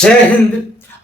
जय हिंद।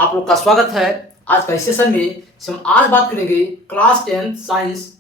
आप लोग का स्वागत है आज का इस सेशन में। हम आज बात करेंगे क्लास 10 साइंस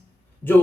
जो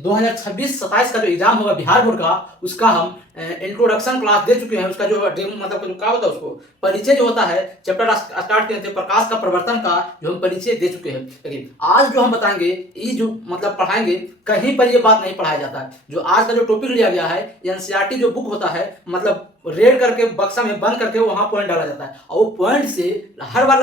2026-27 का जो एग्जाम होगा बिहार बोर्ड का, उसका हम इंट्रोडक्शन क्लास दे चुके हैं। उसका जो मतलब जो क्या होता है, उसको परिचय जो होता है चैप्टर स्टार्ट किए थे प्रकाश का प्रवर्तन का, जो हम परिचय दे चुके हैं। लेकिन आज जो हम बताएंगे, ये जो मतलब पढ़ाएंगे, कहीं पर ये बात नहीं पढ़ाया जाता है। जो आज का जो टॉपिक लिया गया है, एनसीईआरटी जो बुक होता है, मतलब रेड करके बक्सा में बंद करके वहां पॉइंट डाला जाता है, और वो पॉइंट से हर बार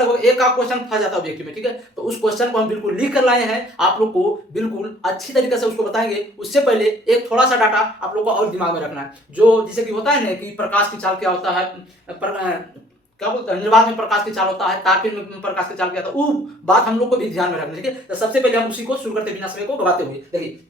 लगभग एक का क्वेश्चन फंस जाता है ऑब्जेक्टिव में। ठीक है, तो उस क्वेश्चन को हम बिल्कुल लिख कर लाए हैं, आप लोग को बिल्कुल अच्छी तरीके से उसको बताएंगे। उससे पहले एक थोड़ा सा डाटा आप लोग को और दिमाग में रखना है, जो जैसे कि होता है ना कि प्रकाश की चाल क्या होता है, क्या बोलते हैं, निर्वात में प्रकाश की चाल होता है, तारपीन में प्रकाश की चाल क्या होता है, वो बात हम लोग को भी ध्यान में रखना है। ठीक है, तो सबसे पहले हम उसी को शुरू करते बिना समय को गवाते हुए। देखिए,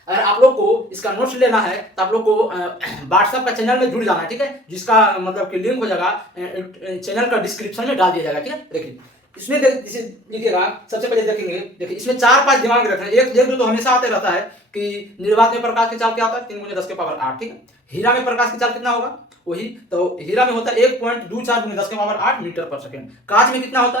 अगर आप लोग को इसका नोट्स लेना है तो आप लोग को व्हाट्सएप का चैनल में जुड़ जाना है। ठीक है, जिसका मतलब कि लिंक हो जाएगा चैनल का डिस्क्रिप्शन में डाल दिया जाएगा। ठीक है, देखिए इसमें इसे लिखिएगा। सबसे पहले देखेंगे, देखिए इसमें 4-5 दिमाग में रखना है। एक दो तो हमेशा आते रहता है कि निर्वात में प्रकाश की चाल क्या होता है, 3 × 10⁸। ठीक है, हीरा में प्रकाश की चाल कितना होगा, वही तो हीरा में होता है 1.24 × 10⁸ मीटर पर सेकंड। कांच में कितना होता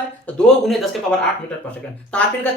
है, तो 2 × 10⁸ मीटर पर सेकंड। तारपीन का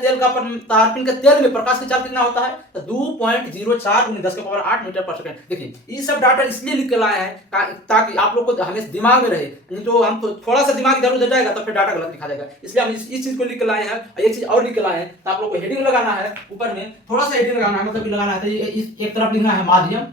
तेल में प्रकाश की चाल कितना होता है, तो 2.04 × 10⁸ मीटर पर सेकंड। देखिए ये सब डाटा इसलिए लिख के लाए हैं ताकि आप लोग को हमेशा दिमाग में रहे, नहीं तो हम तो थोड़ा सा दिमाग इधर उधर जाएगा तो फिर डाटा गलत लिखा जाएगा। इसलिए हम इस चीज को लिख के लाए हैं। एक चीज और लिख के लाए हैं, तो आप लोग को हेडिंग लगाना है, ऊपर में थोड़ा सा हेडिंग लगाना है, मतलब लगाना है। तो एक तरफ लिखना है माध्यम,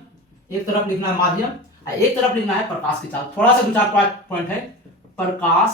एक तरफ लिखना है माध्यम, एक तरफ लिखना है प्रकाश की चाल। थोड़ा सा 2-4 पॉइंट है, प्रकाश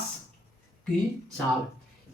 की चाल।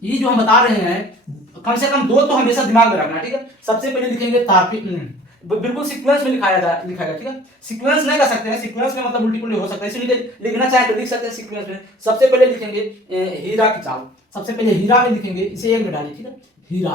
ये जो हम बता रहे हैं, कम से कम 2 तो हमेशा दिमाग में रखना। ठीक है, सबसे पहले लिखेंगे तारपीन, बिल्कुल सीक्वेंस में लिखाएगा। ठीक है, सीक्वेंस नहीं कर सकते हैं, सीक्वेंस में मतलब उल्टी पुल्टी हो सकता है, इसलिए लिखना चाहे तो लिख सकते हैं सीक्वेंस में। सबसे पहले लिखेंगे हीरा की चाल। सबसे पहले हीरा में लिखेंगे, इसे एक में डालिए। ठीक है, हीरा,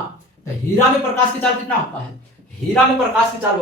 तो हीरा में प्रकाश की चाल कितना होता है, हीरा में प्रकाश की चाल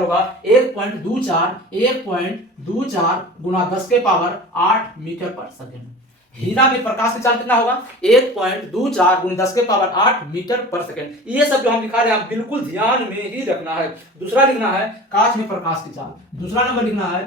होगा 1.24 गुना 10⁸ मीटर पर सेकंड। हीरा में प्रकाश की चाल कितना होगा, 1.24 गुना 10⁸ मीटर पर सेकंड। ये सब जो हम लिखा रहे हैं, बिल्कुल ध्यान में ही रखना है। दूसरा लिखना है कांच में प्रकाश की चाल। दूसरा नंबर लिखना है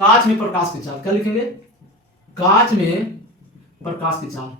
कांच में प्रकाश की चाल। क्या लिखेंगे, कांच में प्रकाश की चाल।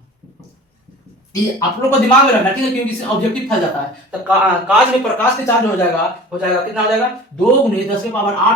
ये आप लोग को दिमाग में रखना, ठीक है, क्योंकि इससे ऑब्जेक्टिव फंस जाता है। तो कांच में प्रकाश के चार्ज हो जाएगा कितना हो जाएगा, 2 × 10⁸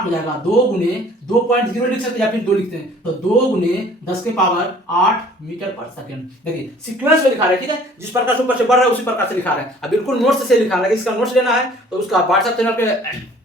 हो जाएगा। 2 × 2.0 लिख सकते हैं या फिर 2 लिखते हैं, तो 2 × 10⁸ मीटर पर सेकंड। देखिए सीक्वेंस में लिखा रहे हैं। ठीक है, जिस प्रकार से ऊपर से बढ़ रहा है उसी प्रकार से लिखा रहे हैं। अब बिल्कुल नोट्स से लिखा रहे हैं। इसका नोट्स लेना है तो उसका व्हाट्सएप चैनल पे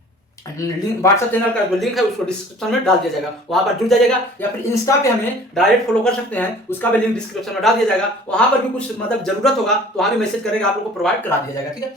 व्हाट्सएप चैनल का जो लिंक है उसको डिस्क्रिप्शन में डाल दिया जाएगा, वहां पर जुड़ जाइएगा। या फिर इंस्टा पे हमें डायरेक्ट फॉलो कर सकते हैं, उसका भी लिंक डिस्क्रिप्शन में डाल दिया जाएगा। वहां पर भी कुछ मतलब जरूरत होगा तो वहां भी मैसेज करेगा, आप लोग को प्रोवाइड करा दिया जाएगा। ठीक है,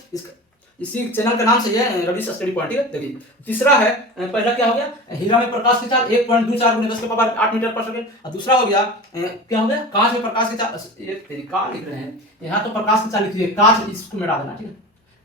इसी चैनल का नाम से है रवि स्टडी पॉइंट। ठीक है, देखिए तीसरा है, पहला क्या हो गया, हीरा में प्रकाश की चाल 1.24 × 10⁸ मीटर पर सेकंड। और दूसरा हो गया क्या हो गया, कांच में प्रकाश की चाल। एक तरीका लिख रहे हैं यहाँ, तो प्रकाश की चाल लिखिए, कांच इसको में डाल देना। ठीक है,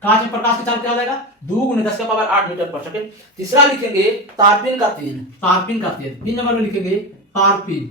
कांच में प्रकाश की चाल क्या हो जाएगा, 2 × 10⁸ मीटर पर सेकंड। तीसरा लिखेंगे तारपीन का तेल। 3 नंबर में लिखेंगे तारपीन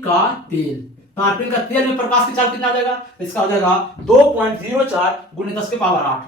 का तेल। तारपीन का तेल में प्रकाश की चाल कितना हो जाएगा, इसका हो जाएगा 2.04 × 10⁸।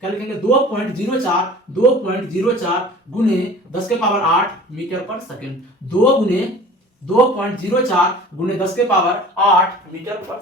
क्या लिखेंगे, 2.04 गुने 10⁸ मीटर पर सेकंड। 2.04 गुने 10⁸ मीटर पर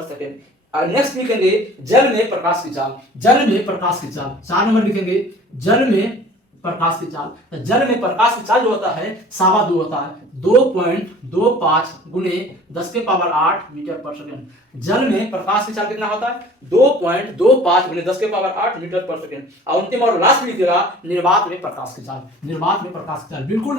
सेकंड। नेक्स्ट लिखेंगे जल में प्रकाश की चाल। 4 नंबर लिखेंगे जल में प्रकाश की चाल। तो जल में प्रकाश की चाल जो होता है 2.25 होता है, 2.25 गुने 10⁸ मीटर पर सेकंड। जल में प्रकाश की चाल कितना होता है, 2.25 गुने 10⁸ मीटर पर सेकंड। और अंतिम और लास्ट लिखिएगा निर्वात में प्रकाश की चाल। बिल्कुल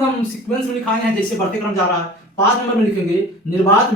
हम सीक्वेंस में लिखाए हैं जैसे बढ़ते क्रम जा रहा है। 5 नंबर में लिखेंगे निर्वात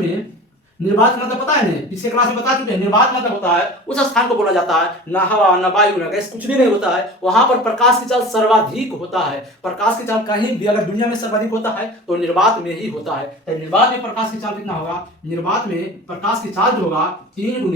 मतलब पता है ना, पिछले क्लास में बता चुके हैं। निर्वात मतलब होता है उस स्थान को बोला जाता है ना हवा ना वायु ना गैस, कुछ भी नहीं होता है, वहां पर प्रकाश की चाल सर्वाधिक होता है। प्रकाश की चाल कहीं भी अगर दुनिया में सर्वाधिक होता है तो निर्वात में ही होता है। तो निर्वात में प्रकाश की चाल कितना होगा, निर्वात में प्रकाश की चाल जो होगा 3 ×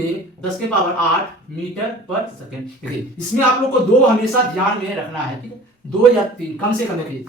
10⁸ मीटर पर सेकंड। इसमें आप लोग को 2 हमेशा ध्यान में रखना है। ठीक है, 2 या 3 कम से कम। देखिए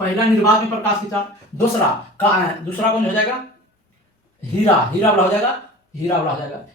पहला निर्वात में प्रकाश की चाल, दूसरा कौन हो जाएगा, हीरा वाला हो जाएगा।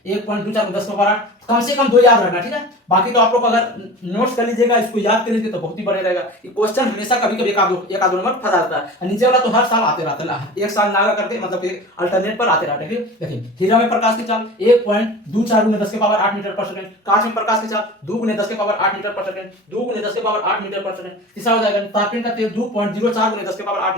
1.24 × 10⁸ कम से कम 2 याद रखना। ठीक है, बाकी तो आप लोग अगर नोट्स कर लीजिएगा, इसको याद कर लीजिए तो बहुत ही बढ़िया रहेगा। ये क्वेश्चन हमेशा कभी कभी एक आध नंबर फंसा जाता है, नीचे वाला तो हर साल आते रहता है, एक साल नागा करके मतलब कि अल्टरनेट पर आते रहते हैं। देखिए हीरा में प्रकाश की चाल 1.24 गुने 10 के पावर 8 मीटर पर सेकंड, कांच में प्रकाश की चाल 2 गुने 10 के पावर 8 मीटर पर सेकंड, 2 गुने 10 के पावर 8 मीटर पर सेकंड। तीसरा हो जाएगा तापमान का तेल 2.04 गुने 10 के पावर 8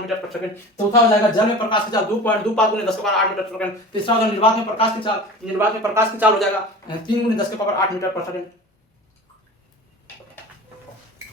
मीटर पर सेकंड। चौथा हो जाएगा जल में प्रकाश की चाल 2.25 गुने 10 के पावर 8 मीटर पर सेकंड। तीसरा होगा निर्वात में प्रकाश की चाल, निर्वात में प्रकाश की चाल हो जाएगा 3 गुने 10 के पावर 8 मीटर पर सेकंड।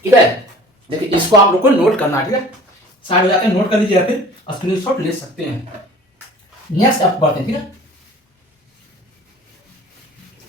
ठीक है, देखिए इसको आप लोग को नोट करना है। ठीक है, साइड हो जाके नोट कर लीजिए या फिर स्क्रीनशॉट ले सकते हैं। नेक्स्ट आप बढ़ते हैं। ठीक है,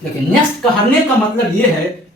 देखिए नेक्स्ट कहने का मतलब ये है,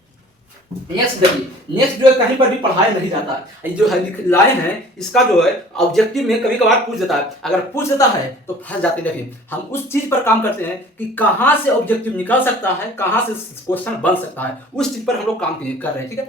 नेक्स्ट देखिए नेक्स्ट जो है कहीं पर भी पढ़ाया नहीं जाता है, जो है लाइन है इसका जो है ऑब्जेक्टिव में कभी कभार पूछ देता है, अगर पूछ देता है तो फंस जाते हैं। देखिए हम उस चीज पर काम करते हैं कि कहां से ऑब्जेक्टिव निकल सकता है, कहां से क्वेश्चन बन सकता है, उस चीज पर हम लोग काम कर रहे हैं। ठीक है,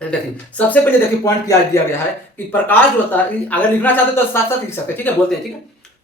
देखिए सबसे पहले देखिए पॉइंट क्या दिया गया है कि प्रकाश जो होता है, अगर लिखना चाहते तो साथ साथ लिख सकते हैं। ठीक है, बोलते हैं। ठीक है,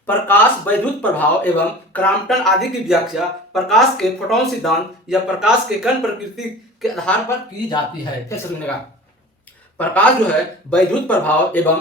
प्रकाश वैद्युत प्रभाव एवं क्रॉम्पटन आदि की व्याख्या प्रकाश के फोटोन सिद्धांत या प्रकाश के कण प्रकृति के आधार पर की जाती है। कैसे सुनेगा, प्रकाश जो है वैद्युत प्रभाव एवं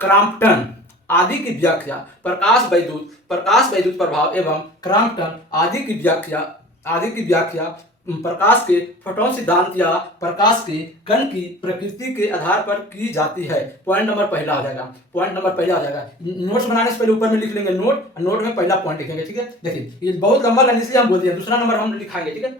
क्रॉम्पटन आदि की व्याख्या प्रकाश वैद्युत प्रभाव एवं क्रॉम्पटन आदि की व्याख्या प्रकाश के फोटोन सिद्धांत या प्रकाश के कण की प्रकृति के आधार पर की जाती है। पॉइंट नंबर पहला आ जाएगा, नोट्स बनाने से पहले ऊपर में लिख लेंगे नोट में पहला पॉइंट लिखेंगे। ठीक है, देखिए ये बहुत लंबा लाइन इसलिए हम बोलते हैं, दूसरा नंबर हम लिखाएंगे। ठीक है,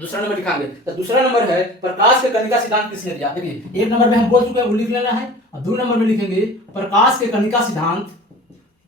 दूसरा नंबर लिखाएंगे तो दूसरा नंबर है प्रकाश के कणिका सिद्धांत किसने दिया। देखिए एक नंबर में हम बोल चुके हैं, वो लिख लेना है, और दो नंबर में लिखेंगे प्रकाश के कणिका सिद्धांत।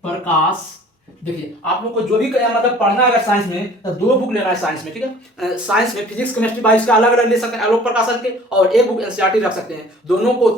प्रकाश, देखिए आप लोग को जो भी मतलब पढ़ना है अगर साइंस में तो दो बुक लेना है साइंस में। ठीक है, साइंस में फिजिक्स केमिस्ट्री बायोलॉजी का अलग अलग ले सकते हैं, आलोक प्रकाशन के, और एक बुक एनसीईआरटी रख सकते हैं। दोनों को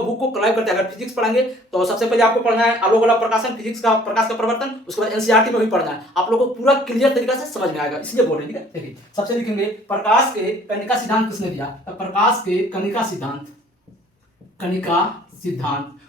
बुक को कलेक्ट करते हैं। अगर फिजिक्स पढ़ेंगे तो सबसे पहले आपको पढ़ना है आलोक वाला प्रकाशन, फिजिक्स का प्रकाश का प्रवर्तन, उसके बाद एनसीईआरटी में भी पढ़ना है। आप लोग को पूरा क्लियर तरीका से समझ में आएगा, इसलिए बोल रहे हैं। ठीक है, देखिए सबसे लिखेंगे प्रकाश के कणिका सिद्धांत किसने दिया, प्रकाश के कणिका सिद्धांत।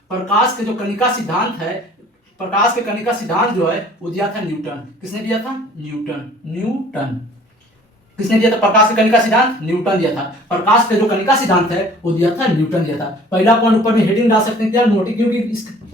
प्रकाश के जो कणिका सिद्धांत है, प्रकाश के कणिका सिद्धांत जो है वो दिया था न्यूटन। किसने दिया था, न्यूटन। किसने दिया था प्रकाश के कणिका सिद्धांत, न्यूटन दिया था। प्रकाश के जो कणिका सिद्धांत है वो दिया था न्यूटन दिया था। पहला पॉइंट ऊपर में हेडिंग डाल सकते हैं क्या, नोटिंग, क्योंकि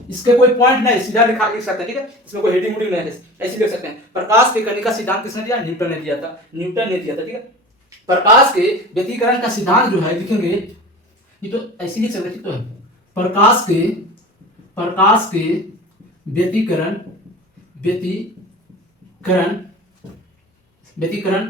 इसके कोई पॉइंट नहीं, सीधा लिख सकते हैं। ठीक है, इसमें कोई हेडिंग नहीं है, ऐसे लिख सकते हैं। प्रकाश के कणिका सिद्धांत किसने दिया, न्यूटन ने दिया था। ठीक है, प्रकाश के व्यतिकरण का सिद्धांत जो है लिखेंगे, ये तो ऐसे लिख सकते तो है, प्रकाश के व्यतिकरण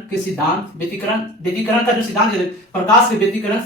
के सिद्धांत, व्यतिकरण का जो सिद्धांत है, प्रकाश के व्यतिकरण का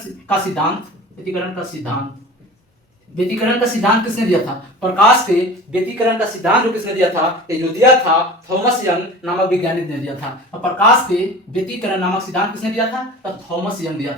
सिद्धांत किसने दिया था, प्रकाश के व्यतिकरण का सिद्धांत जो किसने दिया था, जो दिया था थॉमस यंग नामक वैज्ञानिक ने दिया था। और प्रकाश के व्यतिकरण नामक सिद्धांत किसने दिया था, तो थॉमस यंग दिया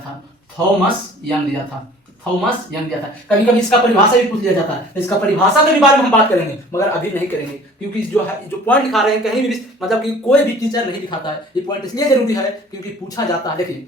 था। कभी कभी इसका परिभाषा भी पूछ लिया जाता है, इसका परिभाषा के बारे में हम बात करेंगे, मगर अभी नहीं करेंगे, क्योंकि जो पॉइंट लिखा रहे हैं कहीं भी मतलब कि कोई भी टीचर नहीं दिखाता है। ये पॉइंट इसलिए जरूरी है क्योंकि पूछा जाता है। देखिए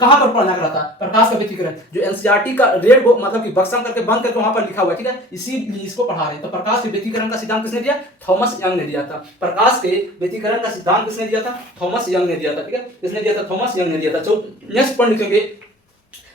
कहां पर पढ़ना रहता है, प्रकाश का व्यतिकरण जो एनसीईआरटी का रेड मतलब कि बक्सम करके बंद करके वहां पर लिखा हुआ है। ठीक है, इसीलिए इसको पढ़ा रहे हैं। तो प्रकाश के व्यतिकरण का सिद्धांत किसने दिया, थॉमस यंग ने दिया था। प्रकाश के व्यतिकरण का सिद्धांत किसने दिया था, थॉमस यंग ने दिया था। ठीक है, किसने दिया था, थॉमस यंग ने दिया था। तो नेक्स्ट पॉइंट लिखेंगे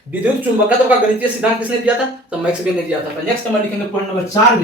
विद्युत चुंबकत्व का गणितीय सिद्धांत किसने दिया था, तो मैक्स वेल ने दिया था। नेक्स्ट नंबर लिखेंगे पॉइंट नंबर 4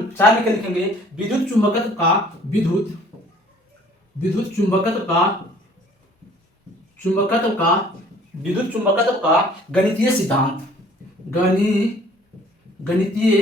में क्या लिखेंगे, विद्युत चुंबकत्व का गणितीय सिद्धांत। गणितीय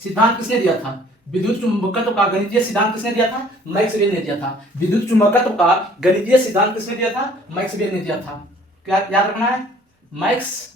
सिद्धांत किसने दिया था, विद्युत चुंबकत्व का गणितीय सिद्धांत किसने दिया था, मैक्स वेल ने दिया था। विद्युत चुंबकत्व का गणितीय सिद्धांत किसने दिया था, मैक्स वेल ने दिया था। क्या याद रखना है, मैक्स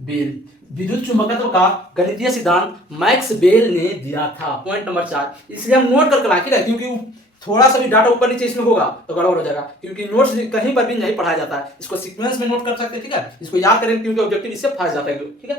वेल। विद्युत चुंबकत्व का गणितीय सिद्धांत मैक्स वेल ने दिया था। पॉइंट नंबर 4 इसलिए हम नोट करके लाए, ठीक है, क्योंकि थोड़ा सा भी डाटा ऊपर नीचे इसमें होगा तो गड़बड़ हो जाएगा, क्योंकि नोट्स कहीं पर भी नहीं पढ़ाया जाता है। इसको सीक्वेंस में नोट कर सकते हैं, ठीक है, इसको याद करेंगे क्योंकि ऑब्जेक्टिव इससे फंस जाता है, ठीक है।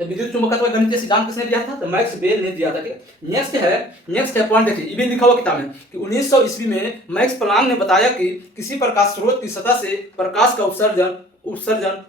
तो विद्युत चुंबकत्व का गणितीय सिद्धांत किसने दिया था, तो मैक्स वेल ने दिया था, ठीक है। नेक्स्ट है पॉइंट देखिए, ये भी लिखा हुआ किताब में कि 1900 ईस्वी में मैक्स प्लांक ने बताया कि किसी प्रकाश स्रोत की सतह से प्रकाश का उत्सर्जन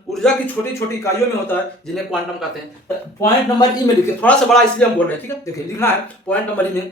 ऊर्जा की छोटी छोटी इकाइयों में होता है, जिन्हें क्वांटम कहते हैं। पॉइंट नंबर ई में लिखिए, थोड़ा सा बड़ा इसलिए हम बोल रहे हैं, ठीक है। देखिए लिखना है पॉइंट नंबर ई में,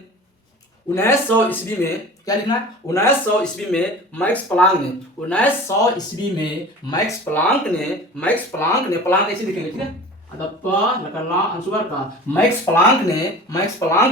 1900 ईस्वी में क्या लिखना है, 1900 ईस्वी में मैक्स प्लांक ने 1900 ईस्वी में मैक्स प्लांक ने प्लांक ऐसे लिखेंगे, ठीक है, मैक्स प्लांक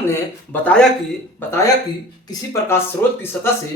ने बताया कि किसी प्रकाश स्रोत की सतह से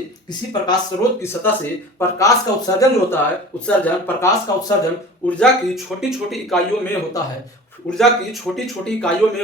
प्रकाश का उत्सर्जन जो होता है, प्रकाश का उत्सर्जन ऊर्जा की छोटी छोटी इकाइयों में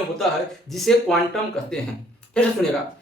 होता है, जिसे क्वांटम कहते हैं। फिर से सुनिएगा,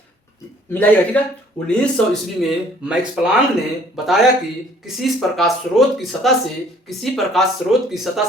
मिलाइएगा, ठीक है। 1900 ईस्वी में मैक्स प्लांक ने बताया कि किसी प्रकाश स्रोत की सतह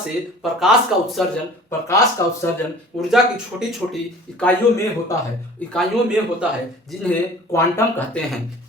से प्रकाश का उत्सर्जन ऊर्जा की छोटी छोटी इकाइयों में होता है, जिन्हें क्वांटम कहते हैं।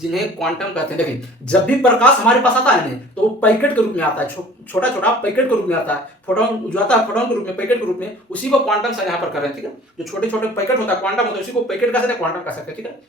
देखिए, जब भी प्रकाश हमारे पास आता है ना, तो वो पैकेट के रूप में आता है, छोटा छोटा पैकेट के रूप में आता है, फोटोन जो आता है फोटोन के रूप में, पैकेट के रूप में, उसी को क्वांटम से यहाँ पर कर रहे हैं, ठीक है। जो छोटे छोटे पैकेट होता है क्वांटम होता है, उसी को पैकेट कह सकते हैं, क्वांटम कह सकते हैं, ठीक है।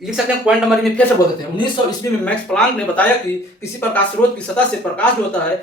लिख सकते हैं पॉइंट नंबर में फिर से बोल देते हैं। 1900 ईस्वी में मैक्स प्लांक ने बताया कि किसी प्रकाश स्रोत की सतह से प्रकाश जो होता है,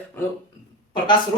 प्रकाश का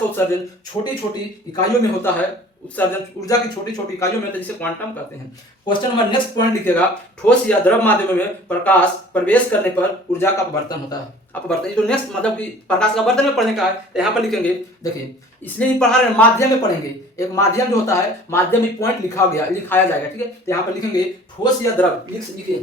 उत्सर्जन छोटी छोटी इकाइयों में होता है, ऊर्जा की छोटी छोटी इकाइयों में होता है, जिसे क्वांटम कहते हैं। क्वेश्चन नंबर नेक्स्ट पॉइंट लिखिएगा, ठोस या द्रव माध्यम में प्रकाश प्रवेश करने पर ऊर्जा का अपवर्तन होता है। अपवर्तन जो नेक्स्ट मतलब कि प्रकाश का अपवर्तन में पढ़ने का है, तो यहाँ पर लिखेंगे, देखिए इसलिए पढ़ा रहे हैं, माध्यम में पढ़ेंगे। एक माध्यम जो होता है, माध्यम में पॉइंट लिखाया जाएगा, ठीक है। तो यहाँ पर लिखेंगे ठोस या द्रव, लिखिए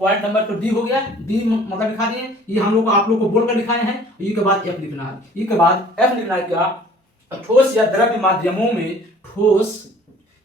पॉइंट नंबर तो डी हो गया, डी मतलब लिखा दिए, ये हम लोग आप लोग को बोल कर लिखाए हैं। ई के बाद एफ लिखना है, ई के बाद एफ लिखना है क्या, ठोस या द्रव्य माध्यमों में, ठोस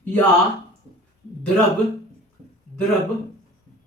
या द्रव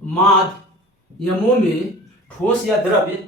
माध्यमों में, ठोस या द्रव्य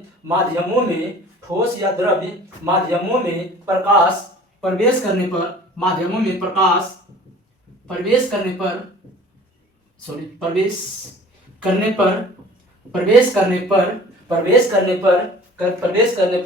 माध्यमों में प्रकाश प्रवेश करने पर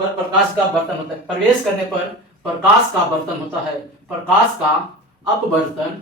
प्रकाश का अपवर्तन होता है। प्रवेश करने पर प्रकाश का अपवर्तन होता है, प्रकाश का अपवर्तन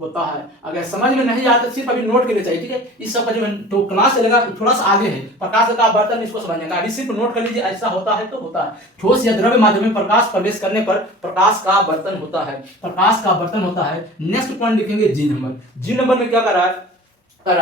होता है। अगर समझ में नहीं आता सिर्फ अभी नोट के लिए चाहिए, ठीक है। इस सब का जो तो क्लास चलेगा थोड़ा सा आगे है, प्रकाश का अपवर्तन इसको समझने का, अभी सिर्फ नोट कर लीजिए, ऐसा होता है तो होता है। ठोस या द्रव्य माध्यम में प्रकाश प्रवेश करने पर प्रकाश का अपवर्तन होता है, नेक्स्ट पॉइंट लिखेंगे जी नंबर में क्या कर रहा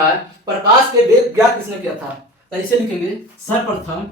है, प्रकाश के वेग ज्ञात किसने किया था, तो इसे लिखेंगे सर्वप्रथम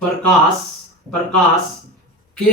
प्रकाश के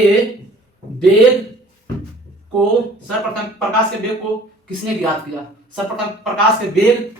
वेग को किसने ज्ञात किया, सर्वप्रथम प्रकाश के वेग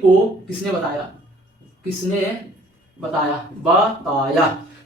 को किसने बताया।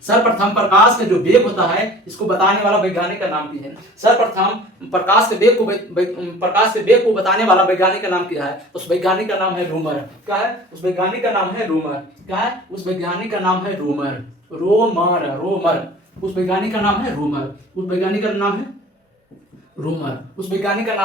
सर्वप्रथम प्रकाश का जो वेग होता है, इसको बताने वाला वैज्ञानिक का नाम क्या है, सर्वप्रथम प्रकाश के वेग को बताने वाला वैज्ञानिक का नाम क्या है, उस वैज्ञानिक का नाम है रोमर। क्या है उस वैज्ञानिक का नाम है रोमर, उस वैज्ञानिक का नाम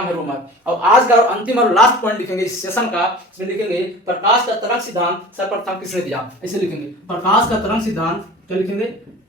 है रोमर। और आज का अंतिम और लास्ट पॉइंट लिखेंगे इस सेशन का, इसमें लिखेंगे प्रकाश का तरंग सिद्धांत सर्वप्रथम किसने दिया, ऐसे लिखेंगे प्रकाश का तरंग सिद्धांत, क्या लिखेंगे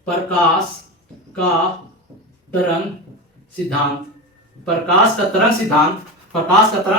प्रकाश का तरंग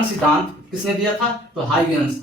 सिद्धांत किसने दिया था, तो हाइगेंस।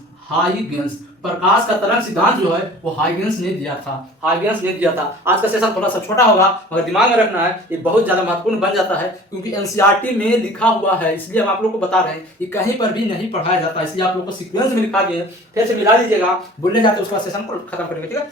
प्रकाश का तरंग सिद्धांत जो है वो हाइगेंस ने दिया था। आज का सेशन थोड़ा सा छोटा होगा, मगर दिमाग में रखना है, ये बहुत ज्यादा महत्वपूर्ण बन जाता है, क्योंकि एनसीईआरटी में लिखा हुआ है, इसलिए हम आप लोग को बता रहे हैं। ये कहीं पर भी नहीं पढ़ाया जाता, इसलिए आप लोग को सीक्वेंस में लिखा दिए, फिर से मिला लीजिएगा, बोलने जाते उसका सेशन को खत्म करेंगे, ठीक है।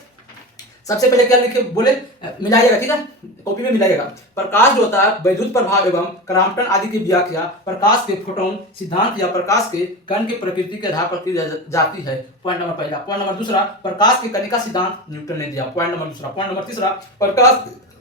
सबसे पहले क्या लिखे बोले, मिलाइएगा, ठीक है, कॉपी में मिलाइएगा। प्रकाश जो होता है वैद्युत प्रभाव एवं क्राम्पटन आदि की व्याख्या प्रकाश के फोटोन सिद्धांत या प्रकाश के कण की प्रकृति के आधार पर की जाती है। पॉइंट नंबर पहला। पॉइंट नंबर दूसरा, प्रकाश के कणिका सिद्धांत न्यूटन ने दिया। पॉइंट नंबर दूसरा। पॉइंट नंबर तीसरा,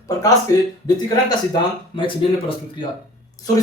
प्रकाश के व्यतिकरण का सिद्धांत मैक्स वेल ने प्रस्तुत किया। सॉरी,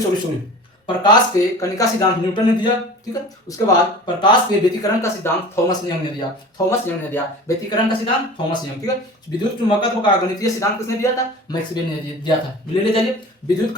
प्रकाश के कणिका सिद्धांत न्यूटन ने दिया, ठीक है। उसके बाद प्रकाश के व्यतिकरण का सिद्धांत थॉमस यंग ने दिया। व्यतिकरण का सिद्धांत थॉमस यंग, ठीक है। विद्युत चुंबकत्व का गणितीय सिद्धांत किसने दिया था, मैक्स वेल ने दिया था। ले जाइए, विद्युत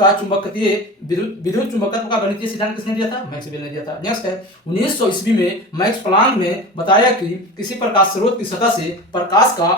चुंबकत्व का गणितीय सिद्धांत किसने दिया था, मैक्स वेल ने दिया था। नेक्स्ट है 1900 ईस्वी में मैक्स प्लांक ने बताया कि किसी प्रकाश स्रोत की सतह से प्रकाश का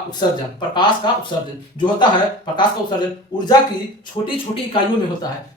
उत्सर्जन जो होता है, प्रकाश का उत्सर्जन ऊर्जा की छोटी छोटी इकाइयों में होता है,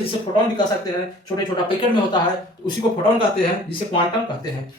जिसे फोटोन भी कह सकते हैं, छोटे छोटा पैकेट में होता है, उसी को फोटोन कहते हैं, जिसे क्वांटम कहते हैं,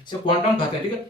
ठीक है।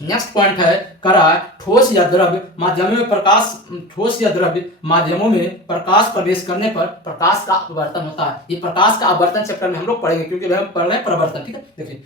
नेक्स्ट पॉइंट है करा ठोस या द्रव्य माध्यमों में प्रकाश, ठोस या द्रव्य माध्यमों में प्रकाश प्रवेश करने पर प्रकाश का अपवर्तन होता है। ये प्रकाश का अपवर्तन चैप्टर में हम लोग पढ़ेंगे, क्योंकि हम पढ़ रहे हैं प्रवर्तन। ठीक है, देखिए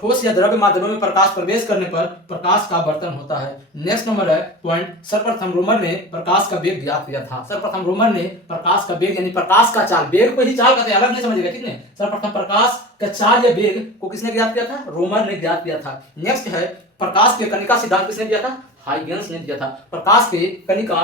ठोस या द्रव्य माध्यमों में प्रकाश प्रवेश करने पर प्रकाश का अपवर्तन होता है। नेक्स्ट नंबर है पॉइंट, सर्वप्रथम रोमर ने प्रकाश का वेग ज्ञात किया था। सर्वप्रथम रोमर ने प्रकाश का वेग यानी प्रकाश का चाल, वेग को ही चाल कहते हैं, अलग नहीं समझिएगा, ठीक है। सर्वप्रथम प्रकाश का चाल या वेग को किसने ज्ञात किया था? रोमर ने ज्ञात किया था। नेक्स्ट है प्रकाश के कणिका सिद्धांत किसने दिया था? हाइगन्स ने दिया था। प्रकाश के कणिका,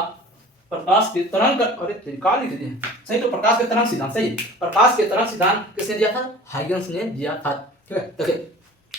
प्रकाश के तरंग, अरे काल लिख दिए सही, तो प्रकाश के तरंग सिद्धांत सही, प्रकाश के तरंग सिद्धांत किसने दिया था? हाइगन्स ने दिया था। ठीक है, देखिए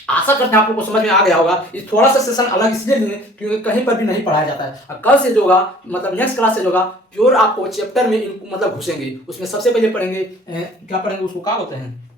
आशा करते हैं आप लोगों को समझ में आ गया होगा। ये थोड़ा सा सेशन अलग इसलिए लिए क्योंकि कहीं पर भी नहीं पढ़ाया जाता है। अब कल से जो होगा, मतलब नेक्स्ट क्लास से जो होगा, प्योर आपको चैप्टर में मतलब घुसेंगे। उसमें सबसे पहले पढ़ेंगे क्या पढ़ेंगे, उसको क्या बोलते हैं,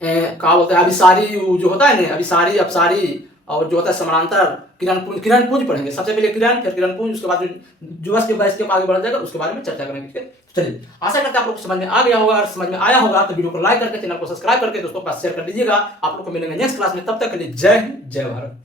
क्या बोलते हैं, अभिसारी जो होता है ना, अभिसारी अपसारी, और जो होता है समानांतर किरणपुंज, किरणपुंज पढ़ेंगे। सबसे पहले किरण, फिर किरणपुंज, उसके बाद जो स्टेप आगे बढ़ जाएगा उसके बारे में चर्चा करेंगे। ठीक है, चलिए आशा करते हैं आप लोग को समझ में आ गया होगा। अगर समझ में आया होगा तो वीडियो को लाइक करके, चैनल को सब्सक्राइब करके दोस्तों के पास शेयर कर दीजिएगा। आप लोग को मिलेंगे नेक्स्ट क्लास में, तब तक के लिए जय हिंद, जय भारत।